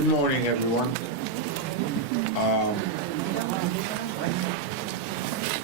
Good morning, everyone.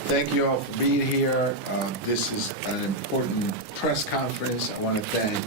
Thank you all for being here. This is an important press conference. I want to thank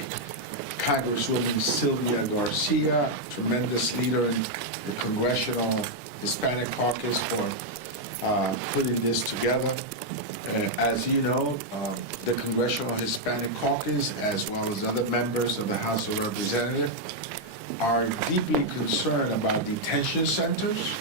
Congresswoman Sylvia Garcia, tremendous leader in the Congressional Hispanic Caucus, for putting this together. As you know, the Congressional Hispanic Caucus, as well as other members of the House of Representatives, are deeply concerned about detention centers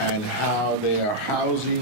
and how they are housing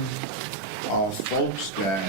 folks that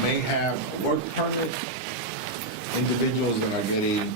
may have a work permit, individuals that are getting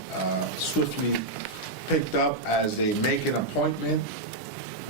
swiftly picked up as they make an appointment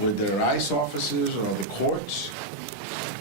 with their ICE officers or the courts.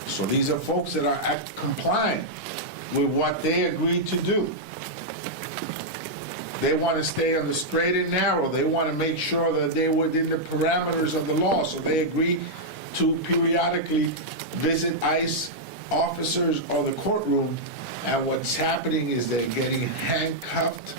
So these are folks that are compliant with what they agreed to do. They want to stay on the straight and narrow. They want to make sure that they're within the parameters of the law. So they agree to periodically visit ICE officers or the courtroom. And what's happening is they're getting handcuffed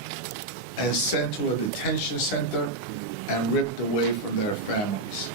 and sent to a detention center and ripped away from their families.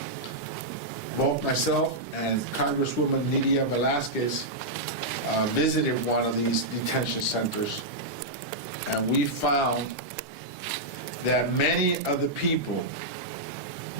Both myself and Congresswoman Nydia Velazquez visited one of these detention centers, and we found that many of the people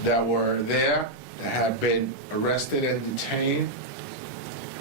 that were there that have been arrested and detained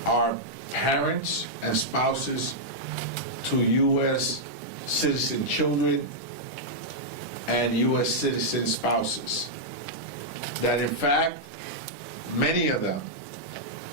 are parents and spouses to U.S. citizen children and U.S. citizen spouses. That in fact, many of them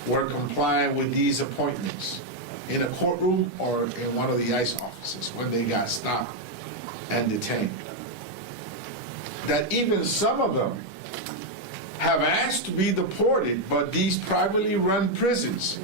were compliant with these appointments in a courtroom or in one of the ICE offices when they got stopped and detained. That even some of them have asked to be deported, but these privately run prisons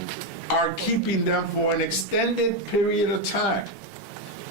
are keeping them for an extended period of time.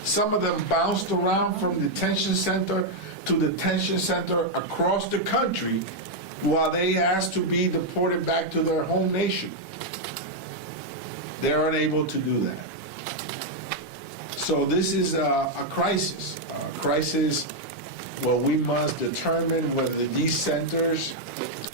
Some of them bounced around from detention center to detention center across the country while they asked to be deported back to their home nation. They're unable to do that. So this is a crisis. Where we must determine whether these centers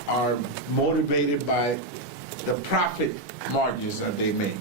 are motivated by the profit margins that they make,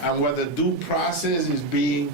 and whether due process is being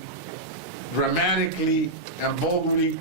dramatically and vulgarly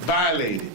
violated.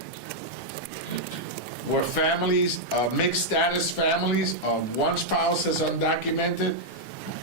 Where families, mixed status families of one spouse is undocumented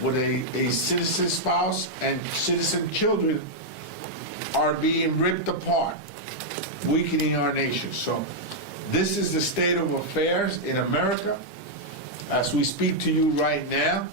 with a citizen spouse and citizen children are being ripped apart, weakening our nation. So this is the state of affairs in America. As we speak to you right now,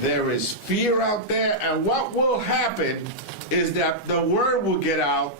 there is fear out there, and what will happen is that the word will get out,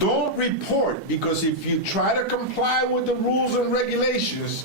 don't report, because if you try to comply with the rules and regulations,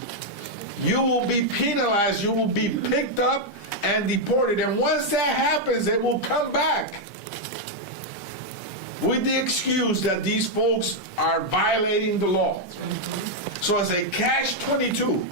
you will be penalized, you will be picked up and deported. And once that happens, it will come back with the excuse that these folks are violating the law. So it's a catch-22.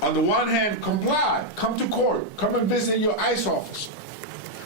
On the one hand, comply, come to court, come and visit your ICE officer.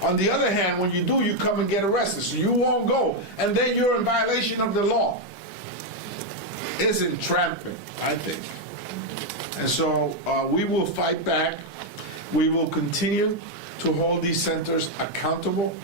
On the other hand, when you do, you come and get arrested, so you won't go, and then you're in violation of the law. It's entrampment, I think. And so we will fight back. We will continue to hold these centers accountable.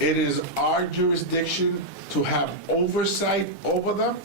It is our jurisdiction to have oversight over them,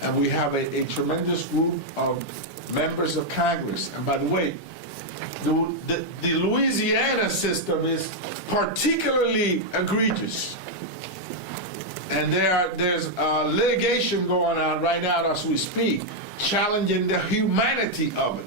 and we have a tremendous group of members of Congress. And by the way, the Louisiana system is particularly egregious. And there's litigation going on right now as we speak, challenging the humanity of it.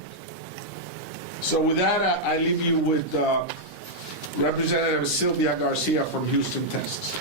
So with that, I leave you with Representative Sylvia Garcia from Houston, Texas.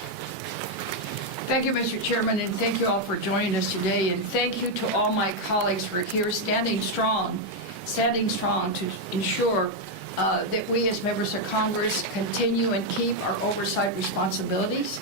Thank you, Mr. Chairman, and thank you all for joining us today. And thank you to all my colleagues for here standing strong to ensure that we as members of Congress continue and keep our oversight responsibilities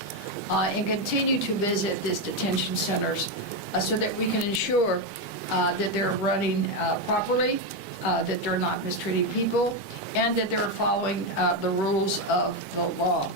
and continue to visit these detention centers so that we can ensure that they're running properly, that they're not mistreating people, and that they're following the rules of the law.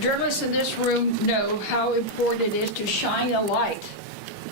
Journalists in this room know how important it is to shine a light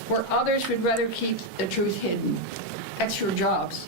where others would rather keep the truth hidden. That's your jobs.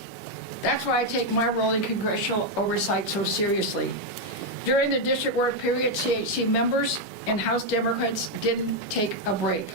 That's why I take my role in congressional oversight so seriously. During the district work period, CHC members and House Democrats didn't take a break.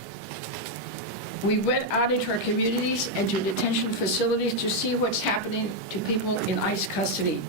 We went out into our communities and to detention facilities to see what's happening to people in ICE custody.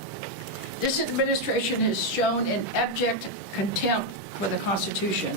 This administration has shown an abject contempt for the Constitution.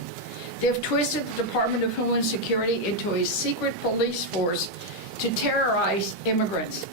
They've twisted the Department of Homeland Security into a secret police force to terrorize immigrants,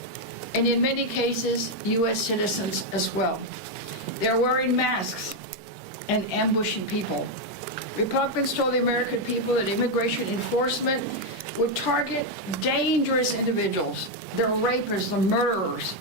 and in many cases, U.S. citizens as well. They're wearing masks and ambushing people. Republicans told the American people that immigration enforcement would target dangerous individuals. They're rapists, they're murderers,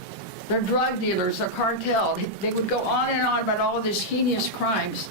they're drug dealers, they're cartel. They would go on and on about all of these heinous crimes.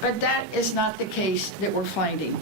But that is not the case that we're finding.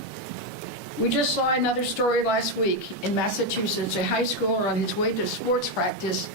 We just saw another story last week in Massachusetts. A high schooler on his way to sports practice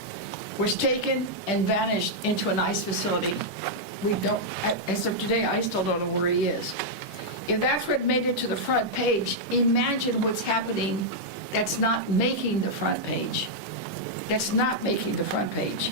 was taken and vanished into an ICE facility. We don't, as of today, I still don't know where he is. If that's what made it to the front page, imagine what's happening that's not making the front page. That's not making the front page.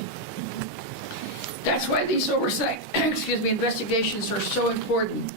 That's why these oversight, investigations are so important.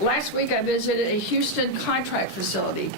Last week I visited a Houston contract facility,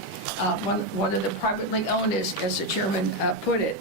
one of the privately owned, as the chairman put it,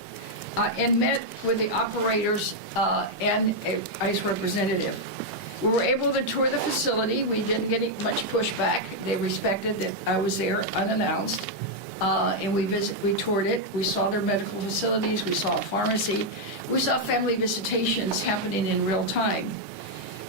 and met with the operators and an ICE representative. We were able to tour the facility. We didn't get much pushback. They respected that I was there unannounced, and we toured it. We saw their medical facilities. We saw a pharmacy. We saw family visitations happening in real time.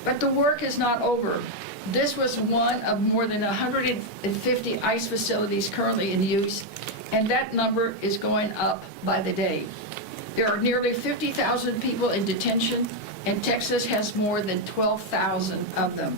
But the work is not over. This was one of more than 150 ICE facilities currently in use, and that number is going up by the day. There are nearly 50,000 people in detention, and Texas has more than 12,000 of them.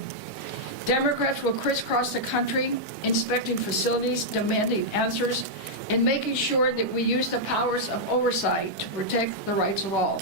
Democrats will crisscross the country, inspecting facilities, demanding answers, and making sure that we use the powers of oversight to protect the rights of all.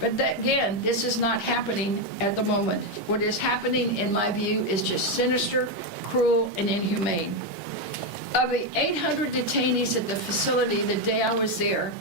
But again, this is not happening at the moment. What is happening, in my view, is just sinister, cruel, and inhumane. Of the 800 detainees at the facility the day I was there,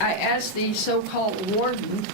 I asked the so-called warden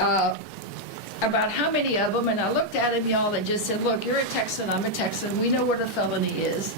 about how many of them, and I looked at him, y'all, and just said, look, you're a Texan, I'm a Texan, we know what a felony is,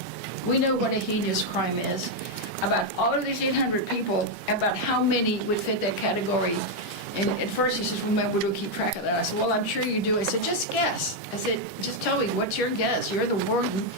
we know what a heinous crime is. About all of these 800 people, about how many would fit that category. And at first he says, well, we don't keep track of that. I said, well, I'm sure you do. I said, just guess. I said, just tell me, what's your guess? You're the warden.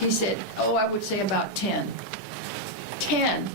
He said, oh, I would say about 10. 10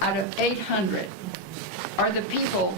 out of 800 are the people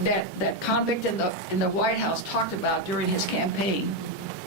that convict in the White House talked about during his campaign,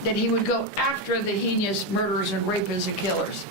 that he would go after the heinous murderers and rapists and killers.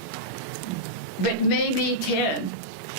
But maybe 10,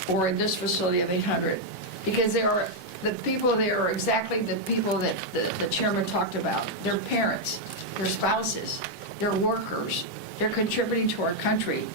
or in this facility of 800, because the people there are exactly the people that the chairman talked about. Their parents, their spouses, their workers. They're contributing to our country.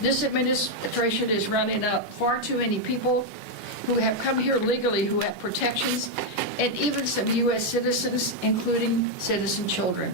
This administration is rounding up far too many people who have come here legally, who have protections, and even some U.S. citizens, including citizen children.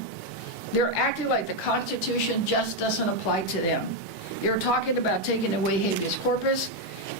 They're acting like the Constitution just doesn't apply to them. They're talking about taking away habeas corpus,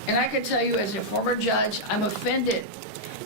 and I can tell you as a former judge, I'm offended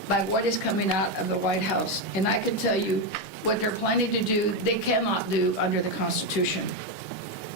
by what is coming out of the White House, and I can tell you what they're planning to do, they cannot do under the Constitution.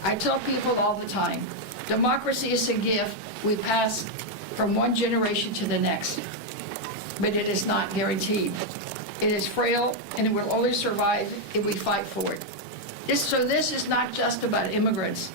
I tell people all the time, democracy is a gift we pass from one generation to the next, but it is not guaranteed. It is frail, and it will only survive if we fight for it. So this is not just about immigrants.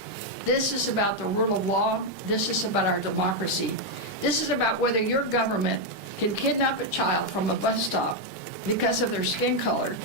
This is about the rule of law. This is about our democracy. This is about whether your government can kidnap a child from a bus stop because of their skin color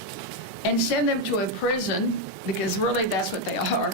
and send them to a prison, because really that's what they are,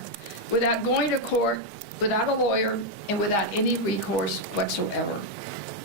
without going to court, without a lawyer, and without any recourse whatsoever.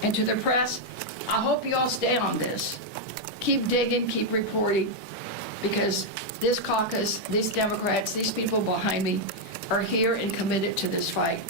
And to the press, I hope you all stay on this. Keep digging, keep reporting, because this caucus, these Democrats, these people behind me are here and committed to this fight.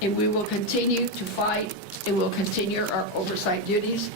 And we will continue to fight, and we'll continue our oversight duties,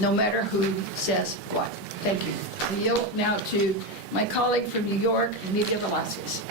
no matter who says what. Thank you. I yield now to my colleague from New York, Emilia Velasquez.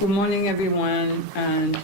Good morning, everyone, and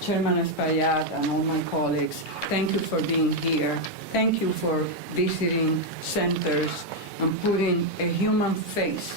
Chairman Espaillat and all my colleagues, thank you for being here. Thank you for visiting centers and putting a human face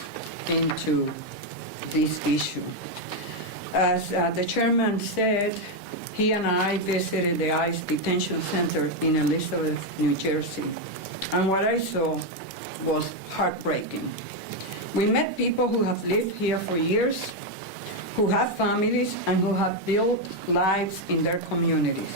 into this issue. As the chairman said, he and I visited the ICE detention center in Elizabeth, New Jersey, and what I saw was heartbreaking. We met people who have lived here for years, who have families, and who have built lives in their communities,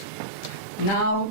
now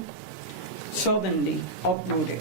suddenly uprooted.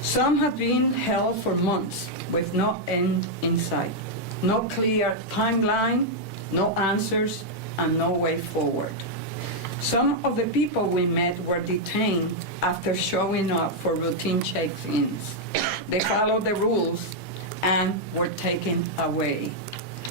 Some have been held for months with no end in sight, no clear timeline, no answers, and no way forward. Some of the people we met were detained after showing up for routine check-ins. They followed the rules and were taken away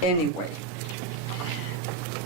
anyway.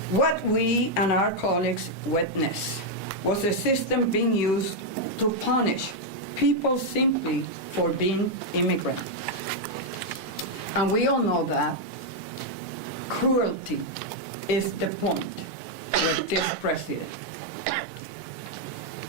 What we and our colleagues witnessed was a system being used to punish people simply for being immigrant. And we all know that cruelty is the point with this president.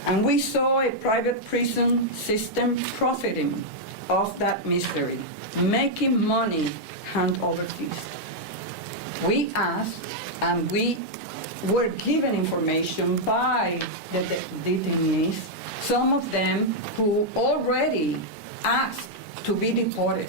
And we saw a private prison system profiting off that misery, making money hand over fist. We asked, and we were given information by the detainees, some of them who already asked to be deported.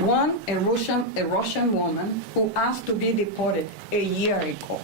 One, a Russian woman who asked to be deported a year ago.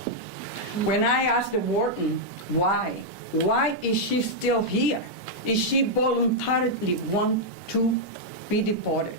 When I asked the warden why is she still here? Is she voluntarily want to be deported?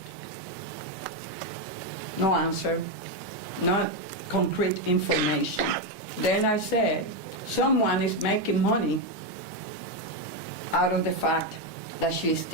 No answer, no concrete information. Then I said, someone is making money out of the fact that she's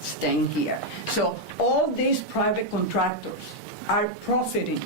staying here. So all these private contractors are profiting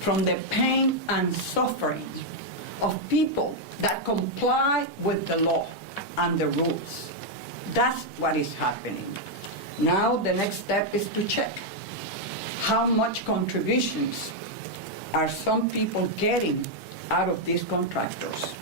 from the pain and suffering of people that comply with the law and the rules. That's what is happening. Now the next step is to check how much contributions are some people getting out of these contractors.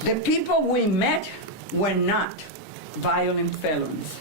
The people we met were not violent felons.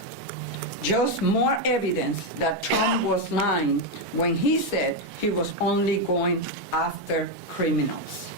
Just more evidence that Trump was lying when he said he was only going after criminals.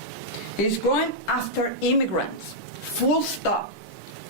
He's going after immigrants, full stop.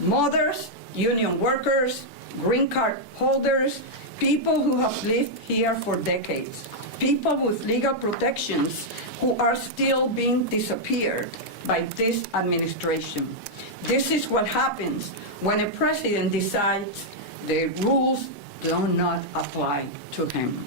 Mothers, union workers, green card holders, people who have lived here for decades, people with legal protections who are still being disappeared by this administration. This is what happens when a president decides the rules do not apply to him.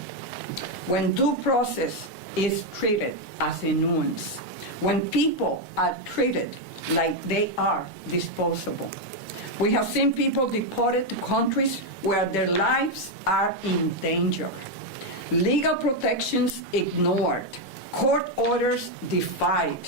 When due process is treated as a nuisance, when people are treated like they are disposable. We have seen people deported to countries where their lives are in danger. Legal protections ignored, court orders defied,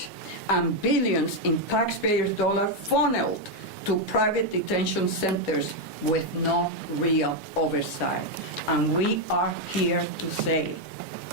and billions in taxpayers' dollars funneled to private detention centers with no real oversight. And we are here to say,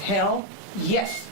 hell yes,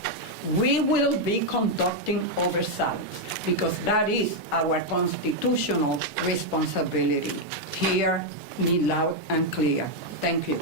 we will be conducting oversight because that is our constitutional responsibility. Hear me loud and clear. Thank you.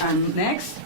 And next,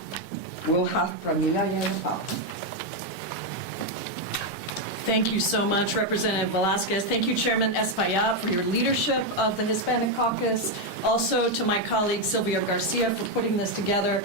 we'll have Pramila Yelapao. Thank you so much, Representative Velasquez. Thank you, Chairman Espaillat, for your leadership of the Hispanic Caucus. Also to my colleague Sylvia Garcia for putting this together.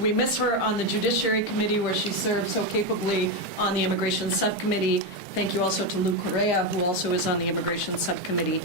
We miss her on the Judiciary Committee where she served so capably on the Immigration Subcommittee. Thank you also to Lou Correa, who also is on the Immigration Subcommittee.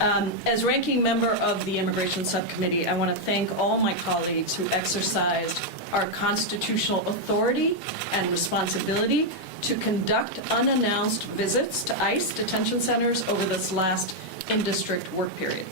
As ranking member of the Immigration Subcommittee, I want to thank all my colleagues who exercised our constitutional authority and responsibility to conduct unannounced visits to ICE detention centers over this last in-district work period.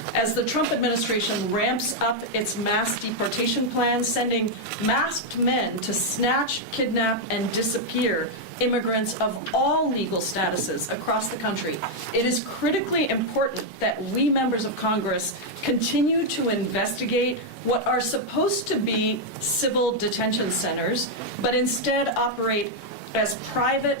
As the Trump administration ramps up its mass deportation plans, sending masked men to snatch, kidnap, and disappear immigrants of all legal statuses across the country. It is critically important that we members of Congress continue to investigate what are supposed to be civil detention centers, but instead operate as private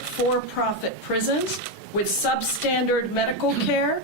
for-profit prisons with substandard medical care,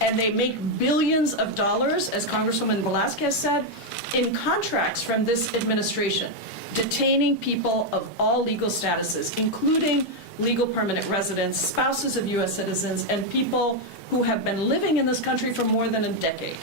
and they make billions of dollars, as Congresswoman Velasquez said, in contracts from this administration, detaining people of all legal statuses, including legal permanent residents, spouses of U.S. citizens, and people who have been living in this country for more than a decade.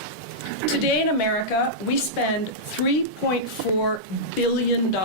Today in America, we spend $3.4 billion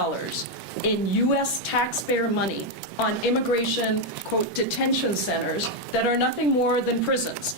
in U.S. taxpayer money on immigration, quote, detention centers that are nothing more than prisons.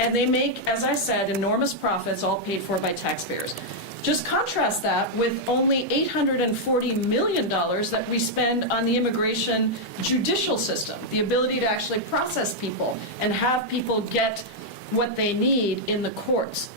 And they make, as I said, enormous profits, all paid for by taxpayers. Just contrast that with only $840 million that we spend on the immigration judicial system, the ability to actually process people and have people get what they need in the courts.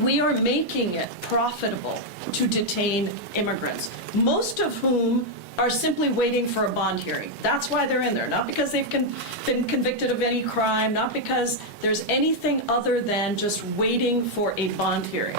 We are making it profitable to detain immigrants, most of whom are simply waiting for a bond hearing. That's why they're in there, not because they've been convicted of any crime, not because there's anything other than just waiting for a bond hearing.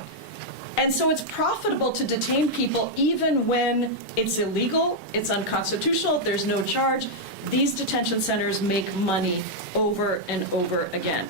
And so it's profitable to detain people even when it's illegal, it's unconstitutional, there's no charge. These detention centers make money over and over again.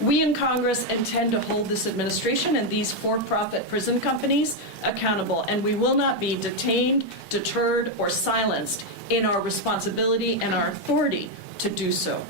We in Congress intend to hold this administration and these for-profit prison companies accountable, and we will not be detained, deterred, or silenced in our responsibility and our authority to do so.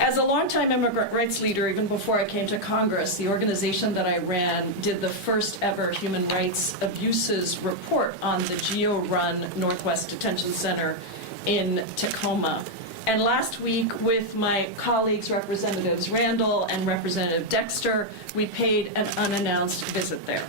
As a longtime immigrant rights leader, even before I came to Congress, the organization that I ran did the first ever human rights abuses report on the GEO-run Northwest Detention Center in Tacoma. And last week, with my colleagues, Representatives Randall and Representative Dexter, we paid an unannounced visit there.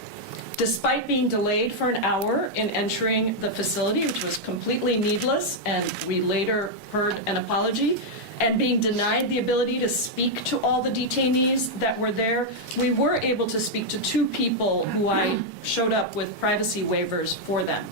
Despite being delayed for an hour in entering the facility, which was completely needless, and we later heard an apology, and being denied the ability to speak to all the detainees that were there, we were able to speak to two people who I showed up with privacy waivers for them.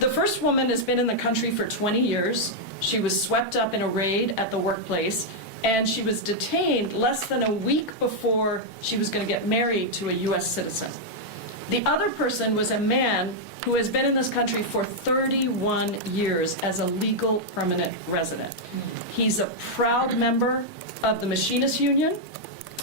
The first woman has been in the country for 20 years. She was swept up in a raid at the workplace, and she was detained less than a week before she was going to get married to a U.S. citizen. The other person was a man who has been in this country for 31 years as a legal permanent resident. He's a proud member of the Machinists Union,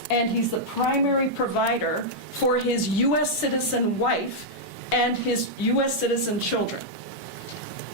and he's the primary provider for his U.S. citizen wife and his U.S. citizen children.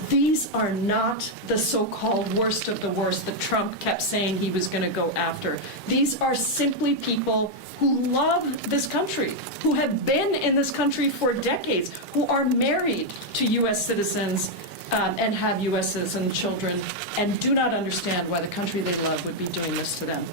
These are not the so-called worst of the worst that Trump kept saying he was going to go after. These are simply people who love this country, who have been in this country for decades, who are married to U.S. citizens and have U.S. citizen children, and do not understand why the country they love would be doing this to them.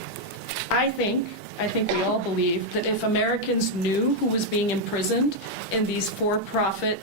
I think we all believe that if Americans knew who was being imprisoned in these for-profit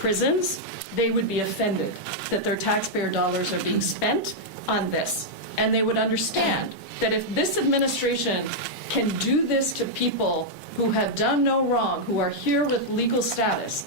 prisons, they would be offended that their taxpayer dollars are being spent on this. And they would understand that if this administration can do this to people who have done no wrong, who are here with legal status,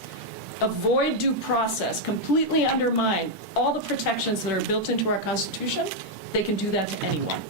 avoid due process, completely undermine all the protections that are built into our Constitution, they can do that to anyone.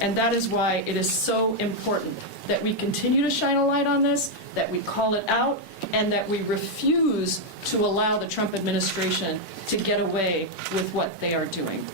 And that is why it is so important that we continue to shine a light on this, that we call it out, and that we refuse to allow the Trump administration to get away with what they are doing.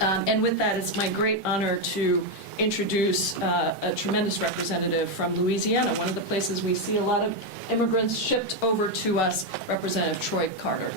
And with that, it's my great honor to introduce a tremendous representative from Louisiana, one of the places we see a lot of immigrants shipped over to us, Representative Troy Carter.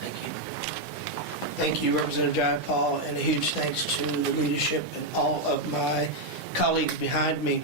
Thank you. Thank you, Representative Jai Paul, and a huge thanks to the leadership and all of my colleagues behind me.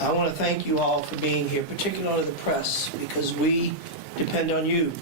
I want to thank you all for being here, particularly the press, because we depend on you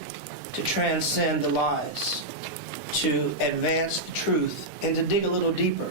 to transcend the lies, to advance the truth, and to dig a little deeper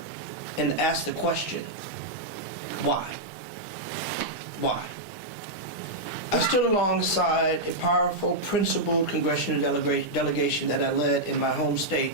and ask the question, why? Why? I stood alongside a powerful, principled congressional delegation that I led in my home state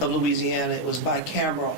of Louisiana. It was bicameral.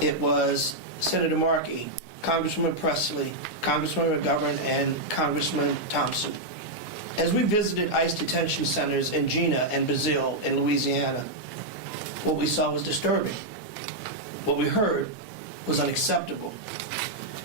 It was Senator Markey, Congresswoman Presley, Congresswoman McGovern, and Congressman Thompson. As we visited ICE detention centers in Gina and Brazil in Louisiana, What we saw was disturbing. What we heard was unacceptable.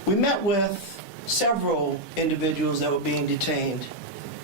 We met with several individuals that were being detained.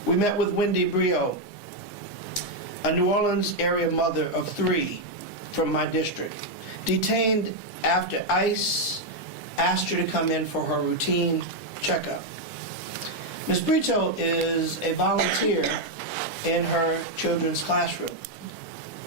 We met with Wendy Brio, a New Orleans area mother of 3 from my district, detained after ICE asked her to come in for her routine checkup. Ms. Brito is a volunteer in her children's classroom.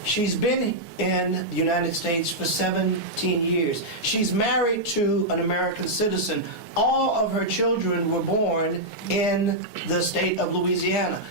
She's been in the United States for 17 years. She's married to an American citizen. All of her children were born in the state of Louisiana.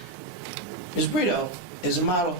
Ms. Brito is a model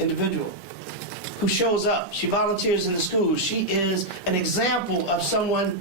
individual who shows up. She volunteers in the schools. She is an example of someone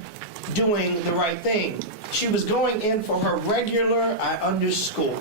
doing the right thing. She was going in for her regular, I underscore,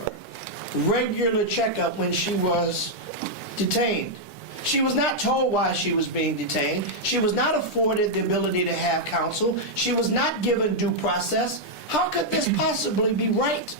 regular checkup when she was detained. She was not told why she was being detained. She was not afforded the ability to have counsel. She was not given due process. How could this possibly be right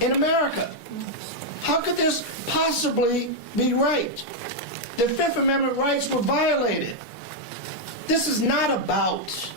in America? How could this possibly be right? The Fifth Amendment rights were violated. This is not about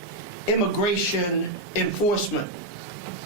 immigration enforcement.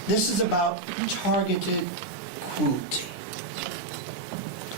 This is about targeted cruelty.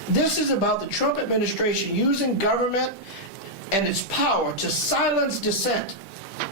This is about the Trump administration using government and its power to silence dissent,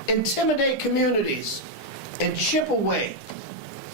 intimidate communities, and chip away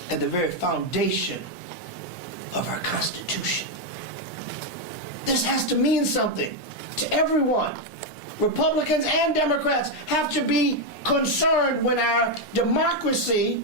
at the very foundation of our Constitution. This has to mean something to everyone. Republicans and Democrats have to be concerned when our democracy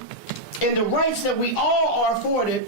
and the rights that we all are afforded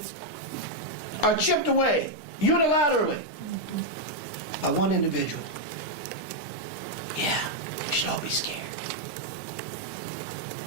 are chipped away unilaterally by one individual. Yeah, we should all be scared.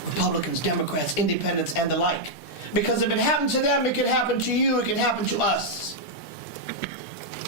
Republicans, Democrats, independents, and the like. Because if it happened to them, it could happen to you, it could happen to us.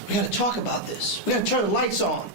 We got to talk about this. We got to turn the lights on.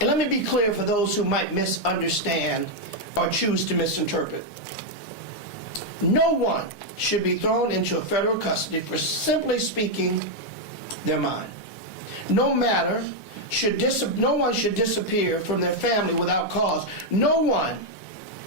And let me be clear for those who might misunderstand or choose to misinterpret. No one should be thrown into a federal custody for simply speaking their mind. No one should disappear from their family without cause. No one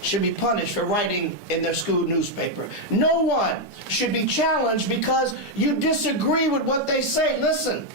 should be punished for writing in their school newspaper. No one should be challenged because you disagree with what they say. Listen,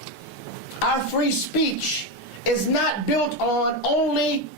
our free speech is not built on only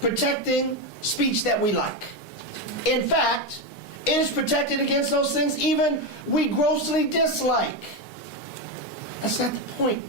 protecting speech that we like. In fact, it is protected against those things even we grossly dislike. That's not the point.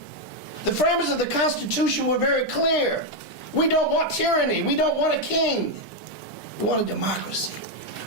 The framers of the Constitution were very clear. We don't want tyranny. We don't want a king. We want a democracy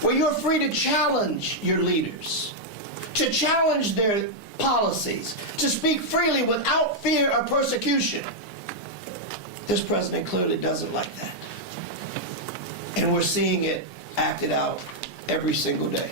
where you're free to challenge your leaders, to challenge their policies, to speak freely without fear of persecution. This president clearly doesn't like that. And we're seeing it acted out every single day.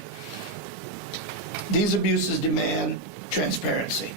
These abuses demand transparency.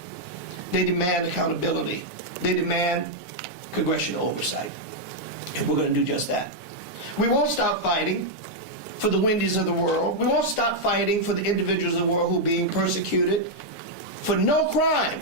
They demand accountability. They demand congressional oversight. And we're going to do just that. We won't stop fighting for the Wendy's of the world. We won't stop fighting for the individuals of the world who are being persecuted for no crime.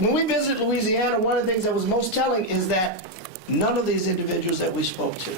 When we visit Louisiana, one of the things that was most telling is that none of these individuals that we spoke to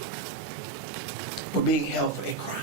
were being held for a crime.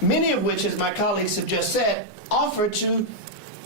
Many of which, as my colleagues have just said, offered to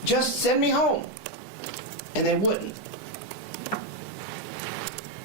just send me home. And they wouldn't.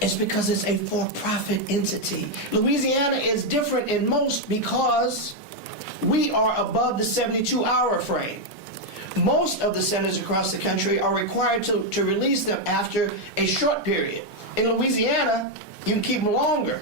It's because it's a for-profit entity. Louisiana is different in most because we are above the 72-hour frame. Most of the centers across the country are required to release them after a short period. In Louisiana, you can keep them longer.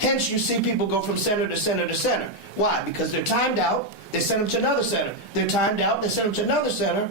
Hence, you see people go from center to center to center. Why? Because they're timed out, they send them to another center. They're timed out, they send them to another center.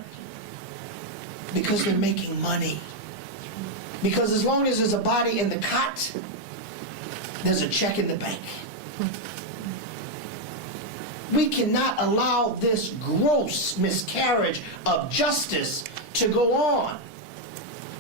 Because they're making money. Because as long as there's a body in the cot, there's a check in the bank. We cannot allow this gross miscarriage of justice to go on.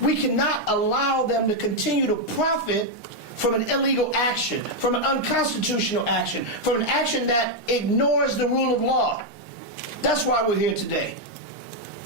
We cannot allow them to continue to profit from an illegal action, from an unconstitutional action, from an action that ignores the rule of law. That's why we're here today.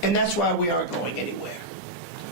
And that's why we aren't going anywhere.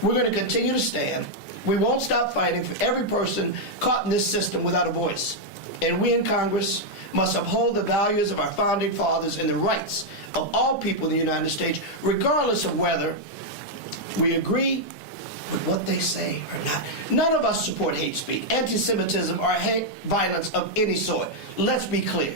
We're going to continue to stand. We won't stop fighting for every person caught in this system without a voice. And we in Congress must uphold the values of our founding fathers and the rights of all people in the United States, regardless of whether we agree with what they say or not. None of us support hate speech, anti-Semitism, or hate violence of any sort. Let's be clear.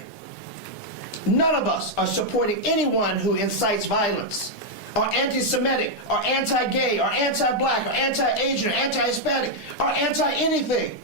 None of us are supporting anyone who incites violence, or anti-Semitic, or anti-gay, or anti-black, or anti-Asian, or anti-Hispanic, or anti-anything.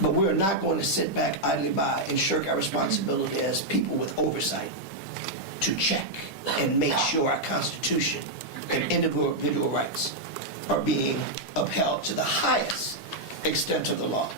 But we're not going to sit back idly by and shirk our responsibility as people with oversight to check and make sure our Constitution and individual rights are being upheld to the highest extent of the law.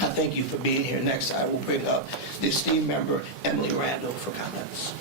I thank you for being here. Next, I will bring up the esteemed member, Emily Randall, for comments.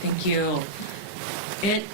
Thank you. It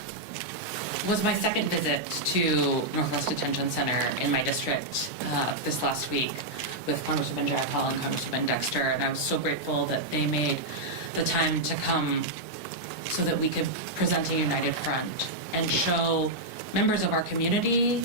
was my second visit to Northwest Detention Center in my district this last week with Congresswoman Jayapal and Congresswoman Dexter, and I was so grateful that they made the time to come so that we could present a united front and show members of our community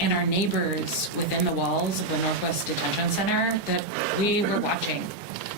and our neighbors within the walls of the Northwest Detention Center that we were watching,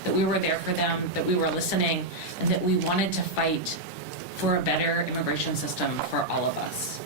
that we were there for them, that we were listening, and that we wanted to fight for a better immigration system for all of us.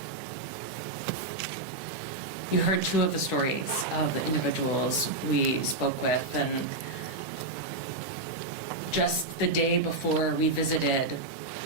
You heard two of the stories of the individuals we spoke with, and just the day before we visited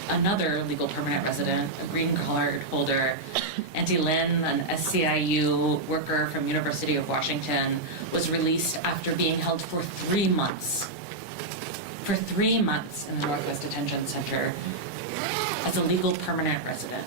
another legal permanent resident, a green card holder, Auntie Lynn, an SCIU worker from University of Washington, was released after being held for 3 months. For 3 months in the Northwest Detention Center as a legal permanent resident.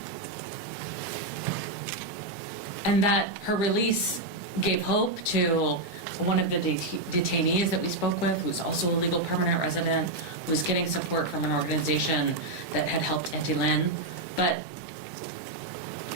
And that her release gave hope to one of the detainees that we spoke with, who's also a legal permanent resident, who was getting support from an organization that had helped Auntie Lynn. But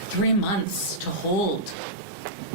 3 months to hold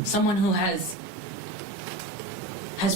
someone who has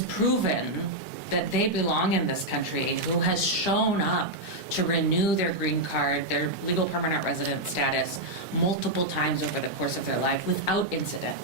proven that they belong in this country, who has shown up to renew their green card, their legal permanent resident status, multiple times over the course of their life without incident,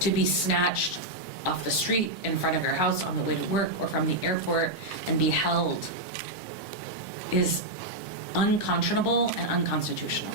to be snatched off the street in front of your house on the way to work or from the airport and be held is unconscionable and unconstitutional.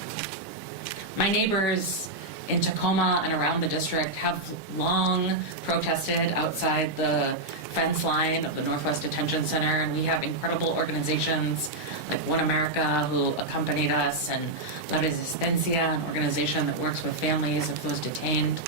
My neighbors in Tacoma and around the district have long protested outside the fence line of the Northwest Detention Center, and we have incredible organizations like One America who accompanied us, and La Resistencia, an organization that works with families of those detained.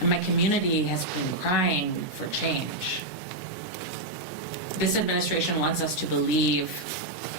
And my community has been crying for change. This administration wants us to believe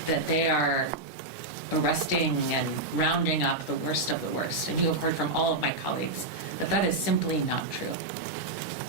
that they are arresting and rounding up the worst of the worst, and you have heard from all of my colleagues that that is simply not true.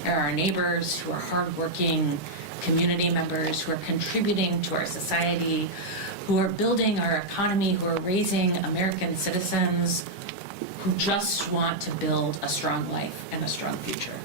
There are neighbors who are hardworking community members who are contributing to our society, who are building our economy, who are raising American citizens, who just want to build a strong life and a strong future.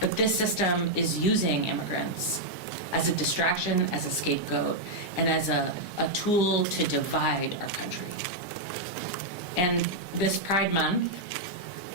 But this system is using immigrants as a distraction, as a scapegoat, and as a tool to divide our country. And this Pride Month,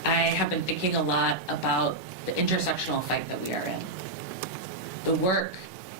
I have been thinking a lot about the intersectional fight that we are in. The work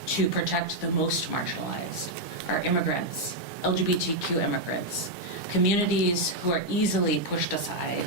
to protect the most marginalized, our immigrants, LGBTQ immigrants, communities who are easily pushed aside,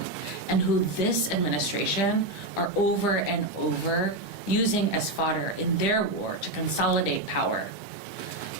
and who this administration are over and over using as fodder in their war to consolidate power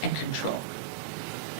and control.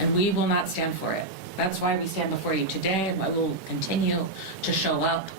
And we will not stand for it. That's why we stand before you today, and why we'll continue to show up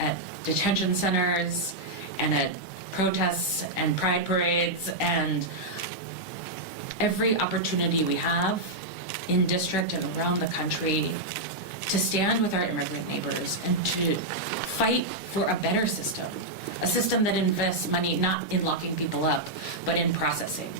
at detention centers and at protests and pride parades and every opportunity we have in district and around the country to stand with our immigrant neighbors and to fight for a better system, a system that invests money not in locking people up, but in processing,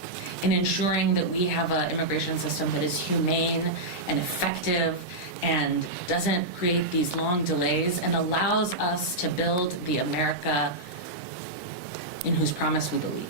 in ensuring that we have an immigration system that is humane and effective and doesn't create these long delays and allows us to build the America in whose promise we believe.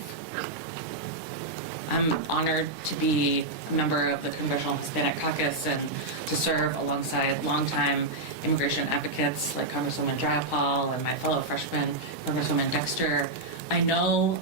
I'm honored to be a member of the Congressional Hispanic Caucus and to serve alongside longtime immigration advocates like Congresswoman Jayapal and my fellow freshman, Congresswoman Dexter. I know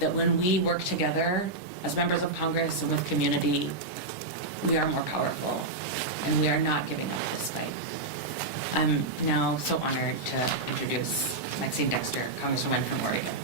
that when we work together as members of Congress and with community, we are more powerful, and we are not giving up this fight. I'm now so honored to introduce Maxine Dexter, Congresswoman from Oregon.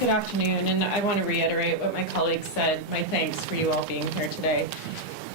Good afternoon, and I want to reiterate what my colleagues said. My thanks for you all being here today.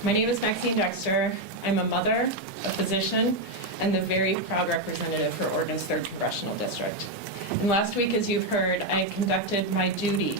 My name is Maxine Dexter. I'm a mother, a physician, and the very proud representative for Oregon's 3rd Congressional District. And last week, as you've heard, I conducted my duty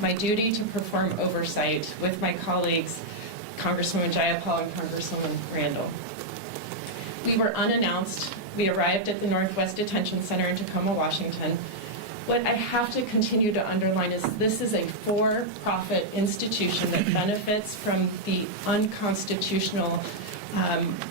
to perform oversight with my colleagues, Congresswoman Jayapal and Congresswoman Randall. We were unannounced. We arrived at the Northwest Detention Center in Tacoma, Washington. What I have to continue to underline is this is a for-profit institution that benefits from the unconstitutional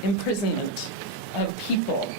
imprisonment of people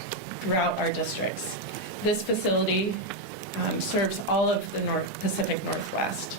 throughout our districts. This facility serves all of the Pacific Northwest.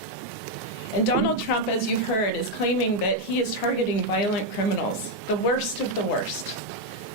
And Donald Trump, as you've heard, is claiming that he is targeting violent criminals, the worst of the worst.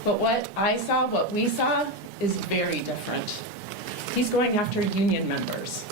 But what we saw, is very different. He's going after union members,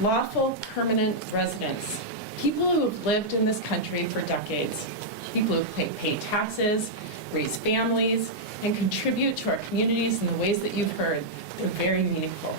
lawful permanent residents, people who have lived in this country for decades, people who pay taxes, raise families, and contribute to our communities in the ways that you've heard. They're very meaningful.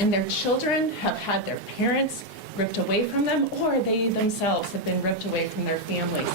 And their children have had their parents ripped away from them, or they themselves have been ripped away from their families.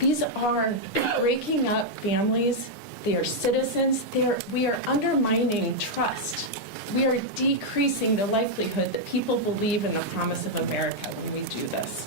These are breaking up families. They are citizens. We are undermining trust. We are decreasing the likelihood that people believe in the promise of America when we do this.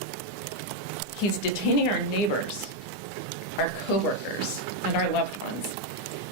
He's detaining our neighbors, our coworkers, and our loved ones.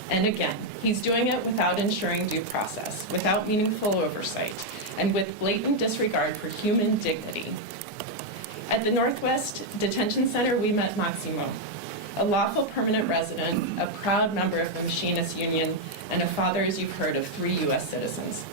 And again, he's doing it without ensuring due process, without meaningful oversight, and with blatant disregard for human dignity. At the Northwest Detention Center, we met Maximo, a lawful permanent resident, a proud member of the Machinists Union, and a father, as you've heard, of 3 U.S. citizens.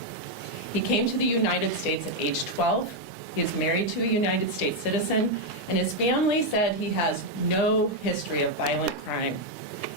He came to the United States at age 12. He is married to a United States citizen, and his family said he has no history of violent crime.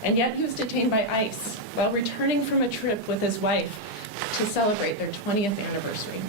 And yet he was detained by ICE while returning from a trip with his wife to celebrate their 20th anniversary.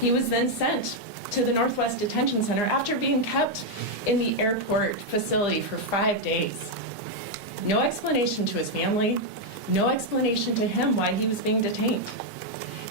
He was then sent to the Northwest Detention Center after being kept in the airport facility for 5 days. No explanation to his family, no explanation to him why he was being detained.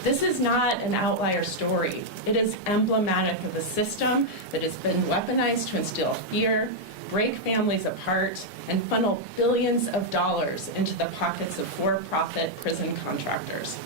This is not an outlier story. It is emblematic of a system that has been weaponized to instill fear, break families apart, and funnel billions of dollars into the pockets of for-profit prison contractors.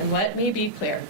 And let me be clear,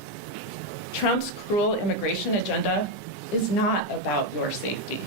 Trump's cruel immigration agenda is not about your safety.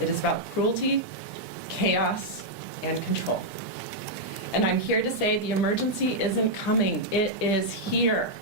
It is about cruelty, chaos, and control. And I'm here to say the emergency isn't coming, it is here.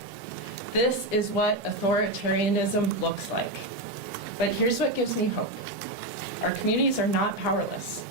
This is what authoritarianism looks like. But here's what gives me hope. Our communities are not powerless,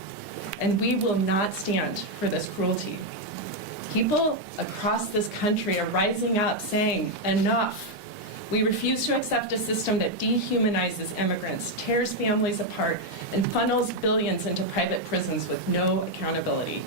and we will not stand for this cruelty. People across this country are rising up saying, enough. We refuse to accept a system that dehumanizes immigrants, tears families apart, and funnels billions into private prisons with no accountability.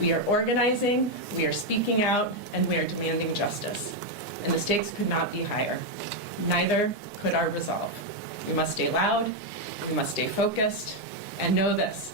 We are organizing, we are speaking out, and we are demanding justice. And the stakes could not be higher. Neither could our resolve. We must stay loud, we must stay focused, and know this.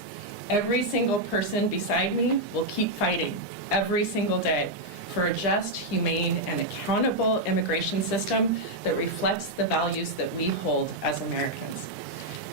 Every single person beside me will keep fighting every single day for a just, humane, and accountable immigration system that reflects the values that we hold as Americans.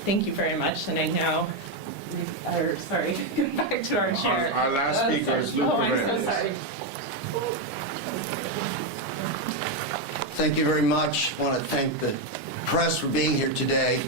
Thank you very much, and I now, back to our chair. Our last speaker is Luke I'm so Perez. sorry. Thank you very much. I want to thank the press for being here today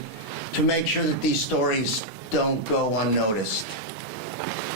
to make sure that these stories don't go unnoticed.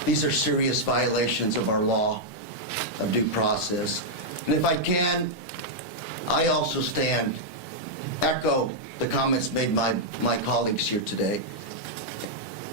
These are serious violations of our law, of due process. And if I can, I also echo the comments made by my colleagues here today.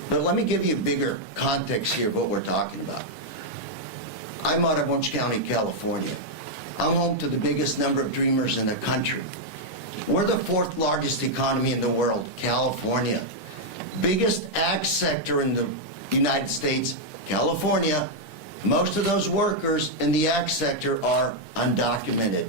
But let me give you a bigger context here of what we're talking about. I'm out of Orange County, California. I'm home to the biggest number of dreamers in the country. We're the fourth largest economy in the world, California. Biggest ag sector in the United States, California. Most of those workers in the ag sector are undocumented.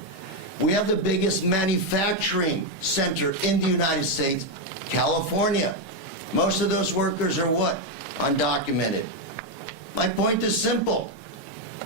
We have the biggest manufacturing center in the United States, California. Most of those workers are what? Undocumented. My point is simple.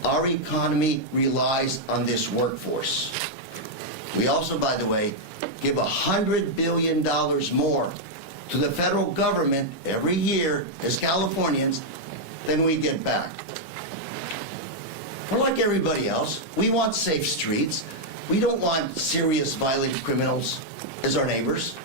Our economy relies on this workforce. We also, by the way, give $100 billion more to the federal government every year as Californians than we get back. We're like everybody else. We want safe streets. We don't want serious violent criminals as our neighbors.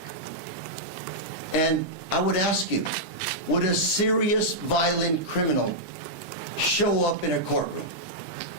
And I would ask you, would a serious violent criminal show up in a courtroom?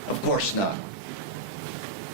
Of course not.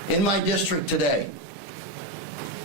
In my district today,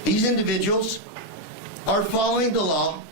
these individuals are following the law,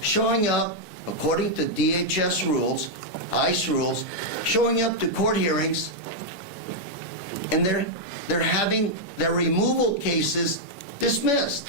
showing up according to DHS rules, ICE rules, showing up to court hearings, and they're having their removal cases dismissed.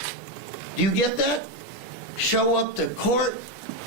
Do you get that? Show up to court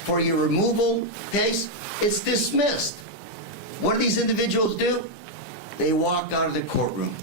for your removal case, it's dismissed. What do these individuals do? They walk out of the courtroom.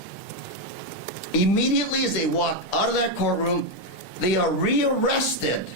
Immediately as they walk out of that courtroom, they are rearrested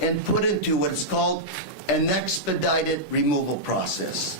and put into what is called an expedited removal process.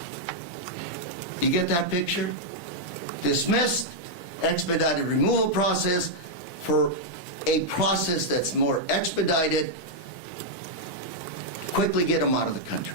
You get that picture? Dismissed, expedited removal process for a process that's more expedited. Quickly get them out of the country.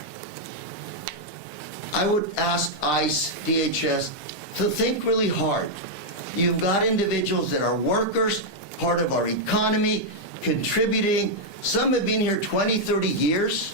I would ask ICE, DHS, to think really hard. You've got individuals that are workers, part of our economy, contributing. Some have been here 20, 30 years.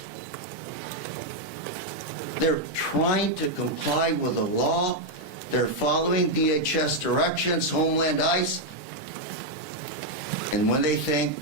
They're trying to comply with the law. They're following DHS directions, Homeland ICE. And when they think,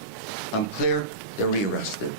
I'm clear, they're rearrested.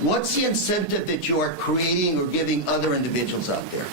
What's the incentive that you are creating or giving other individuals out there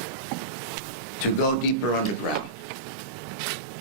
to go deeper underground?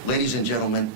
Ladies and gentlemen,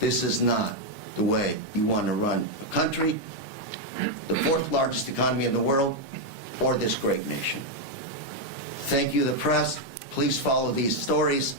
this is not the way you want to run a country, the fourth largest economy in the world, or this great nation. Thank you, the press. Please follow these stories.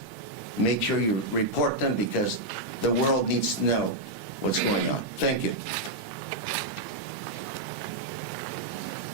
Make sure you report them because the world needs to know what's going on. Thank you.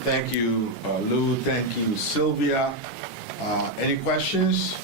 Thank you, Lou. Thank you, Sylvia. Any questions?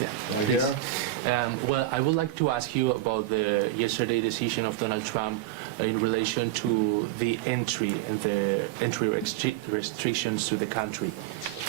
Yeah, Right please. here. Well, I would like to ask you about the yesterday decision of Donald Trump in relation to the entry and the entry restrictions to the country.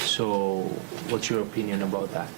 So, what's your opinion about that?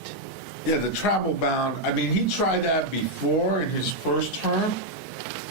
Yeah, the travel ban, I mean, he tried that before in his first term.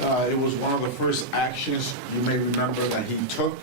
It was one of the first actions you may remember that he took.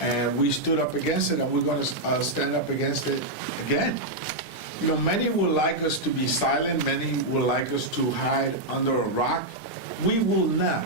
And we stood up against it, and we're going to stand up against it again. You know, many would like us to be silent. Many would like us to hide under a rock. We will not.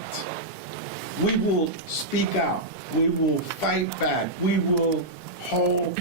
We will speak out. We will fight back. We will hold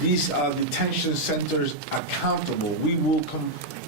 these detention centers accountable. We will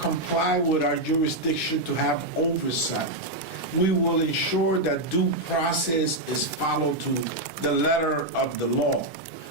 comply with our jurisdiction to have oversight. We will ensure that due process is followed to the letter of the law.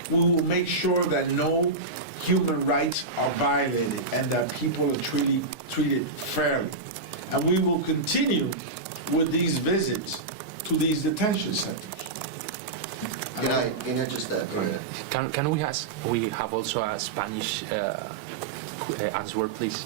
We will make sure that no human rights are violated and that people are treated fairly. And we will continue with these visits to these detention centers. Can I just add to that? Can we ask? We have also a Spanish answer, please.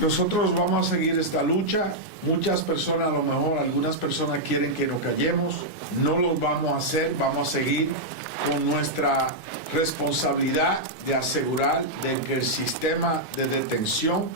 Nosotros vamos a seguir esta lucha. Muchas personas, a lo mejor algunas personas quieren que nos callemos. No lo vamos a hacer. Vamos a seguir con nuestra responsabilidad de asegurar de que el sistema de detención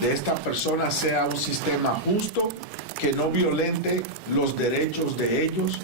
de esta persona sea un sistema justo, que no violente los derechos de ellos,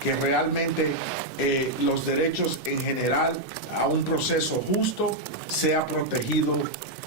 que realmente los derechos en general a un proceso justo sea protegido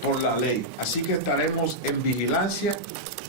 por la ley. Así que estaremos en vigilancia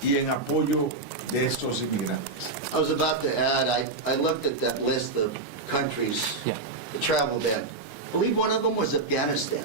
y en apoyo de estos inmigrantes. I was about to add, I looked at that list of countries, Yeah. the travel ban. I believe one of them was Afghanistan.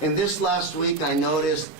And this last week I noticed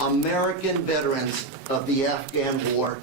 American veterans of the Afghan war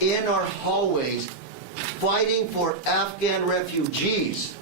in our hallways fighting for Afghan refugees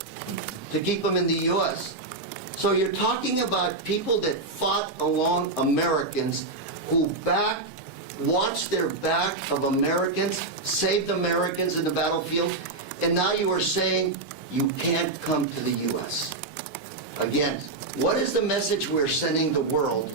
to keep them in the U.S. So you're talking about people that fought along Americans who watched their back of Americans, saved Americans in the battlefield, and now you are saying you can't come to the U.S. Again, what is the message we're sending the world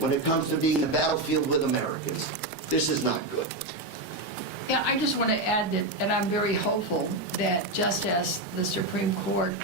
when it comes to being in the battlefield with Americans? This is not good. Yeah, I just want to add that I'm very hopeful that just as the Supreme Court,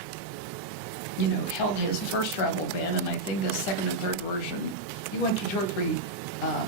held his first travel ban, and I think the second and third version, he went to 2 or 3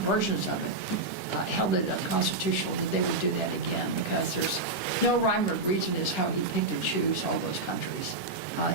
versions of it, held it unconstitutional, that they would do that again, because there's no rhyme or reason as how he picked and chose all those countries.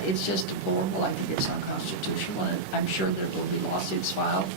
It's just deplorable. I think it's unconstitutional, and I'm sure there will be lawsuits filed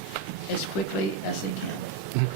as quickly as they can.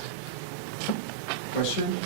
Question?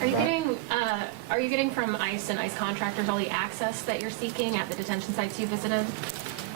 Are you getting from ICE and ICE contractors all the access that you're seeking at the detention sites you visited?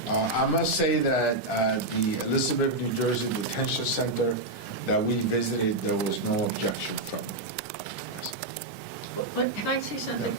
I must say that the Elizabeth, New Jersey Detention Center that we visited, there was no objection from them. But can I say something?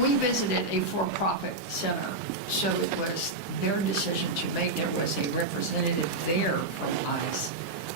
We visited a for-profit center, so it was their decision to make. There was a representative there from ICE.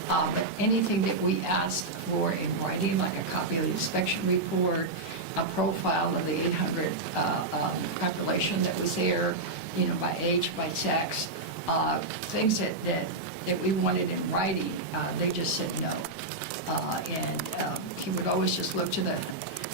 But anything that we asked for in writing, like a copy of the inspection report, a profile of the 800 population that was there, by age, by sex, things that we wanted in writing, they just said no. And he would always just look to the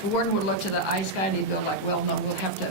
warden would look to the ICE guy and he'd go like, well, no, we'll have to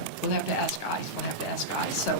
ask ICE. We'll have to ask ICE. So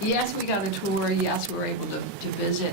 yes, we got a tour. Yes, we were able to visit.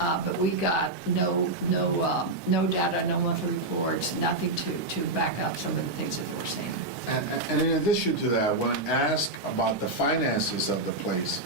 But we got no data, no monthly reports, nothing to back up some of the things that they were saying. And in addition to that, when asked about the finances of the place,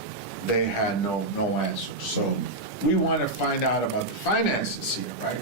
they had no answer. So we want to find out about the finances here, right?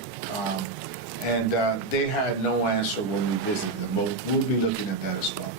And they had no answer when we visited them. We'll be looking at that as well,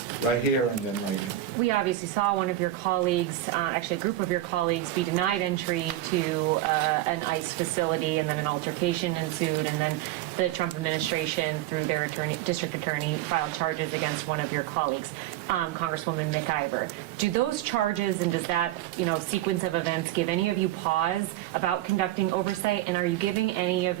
right here and then right here. We obviously saw one of your colleagues, actually a group of your colleagues, be denied entry to an ICE facility, and then an altercation ensued, and then the Trump administration, through their district attorney, filed charges against one of your colleagues, Congresswoman McIver. Do those charges and does that sequence of events give any of you pause about conducting oversight, and are you giving any of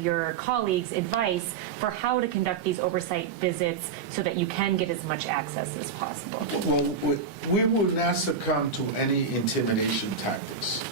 your colleagues advice for how to conduct these oversight visits so that you can get as much access as possible? Well, we will not succumb to any intimidation tactics.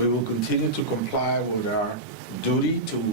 We will continue to comply with our duty to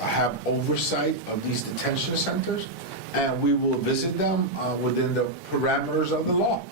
have oversight of these detention centers, and we will visit them within the parameters of the law.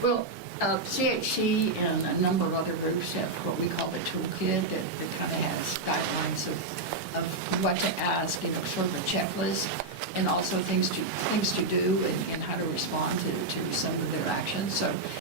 Well, CHC and a number of other groups have what we call the toolkit that kind of has guidelines of what to ask, sort of a checklist, and also things to do and how to respond to some of their actions. So